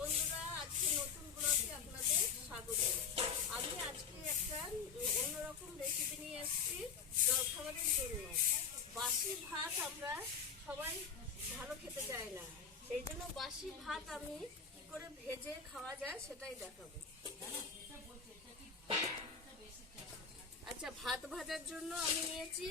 বন্ধুরা, আজকে নতুন ব্লগে আপনাদের স্বাগত। আমি আজকে একটা অন্যরকম রেসিপি নিয়ে এসেছি জলখাবারের জন্য। বাসি ভাত আমরা সবাই ভালো খেতে চাই না, এই জন্য বাসি ভাত আমি কি করে ভেজে খাওয়া যায় সেটাই দেখাবো। আচ্ছা, ভাত ভাজার জন্য আমি নিয়েছি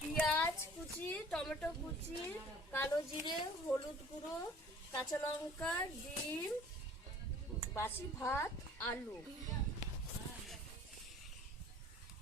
পেঁয়াজ কুচি, টমেটো কুচি, কালো জিরে, হলুদ গুঁড়ো, কাঁচা লঙ্কা, ডিম, বাসি ভাত, আলু।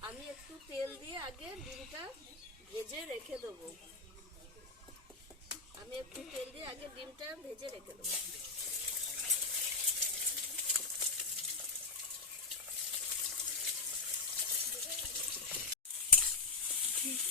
আমি একটু তেল দিয়ে আগে ডিমটা ভেজে রেখে দেবো।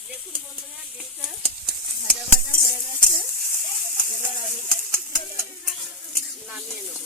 দেখুন বন্ধুরা, ডিমটা ভাজা ভাজা হয়ে গেছে। এবার আমি নামিয়ে নেব।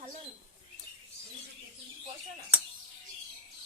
ভালো বসো না,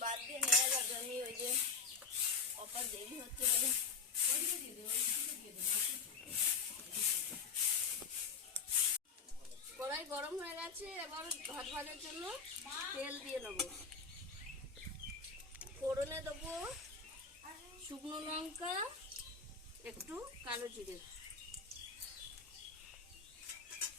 বাদ দিয়ে নেওয়া যাবে। আমি ওই যে অপার দেরি হচ্ছে বলে কড়াই গরম হয়ে গেছে। এবার ভাত ভাজার জন্য তেল দিয়ে নেব। ফোড়নে দেবো শুকনো লঙ্কা, একটু কালো জিরে।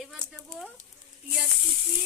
এইবার দেব পেঁয়াজ কুচি,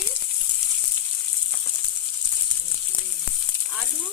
আলু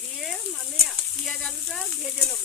দিয়ে আমি পেঁয়াজ আলুটা ভেজে নেব।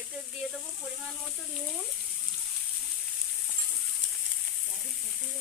এতে দিয়ে দেবো পরিমাণ মতো নুন,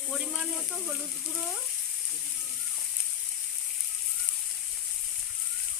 পরিমাণ মতো হলুদ গুঁড়ো,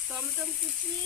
টমেটো কুচি,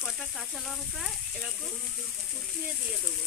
কটা কাঁচা লঙ্কা এরকম কুচিয়ে দিয়ে দেবো।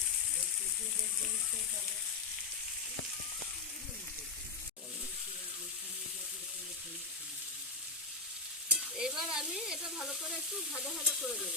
এবার আমি এটা ভালো করে একটু ভাজা ভাজা করে দেব।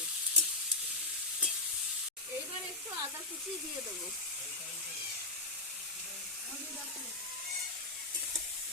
এইবার একটু আদা কুচি দিয়ে দেবো,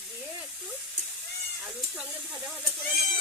দিয়ে একটু আলুর সঙ্গে ভাজা ভাজা করে নেব।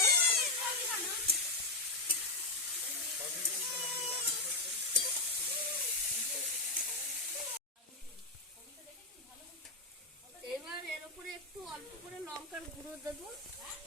এবার এর উপরে একটু অল্প করে লঙ্কার গুঁড়ো দেবো।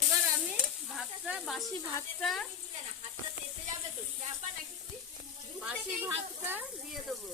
এবার আমি বাসি ভাতটা দিয়ে দেবো।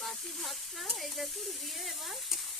বাসি ভাতটা এই দেখুন দিয়ে এবার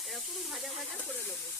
এরকম ভাজা ভাজা করে নেবো।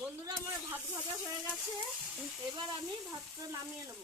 বন্ধুরা, আমার ভাত ভাজা হয়ে গেছে। এবার আমি ভাতটা নামিয়ে নেব।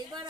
এইবার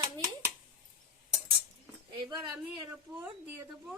আমি এর উপর দিয়ে দেবো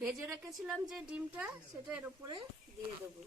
ভেজে রেখেছিলাম যে ডিমটা, সেটা এর উপরে দিয়ে দেবো।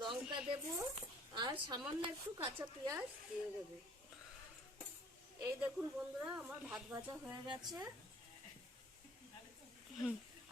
লঙ্কা দেব আর সামান্য একটু কাঁচা পেঁয়াজ দিয়ে দেবো। এই দেখুন বন্ধুরা, আমার ভাত ভাজা হয়ে গেছে।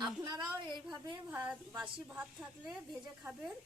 আপনারাও এইভাবে বাসি ভাত থাকলে ভেজে খাবেন।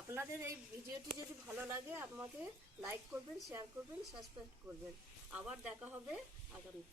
আপনাদের এই ভিডিওটি যদি ভালো লাগে আমাকে লাইক করবেন, শেয়ার করবেন, সাবস্ক্রাইব করবেন। আবার দেখা হবে আগামী।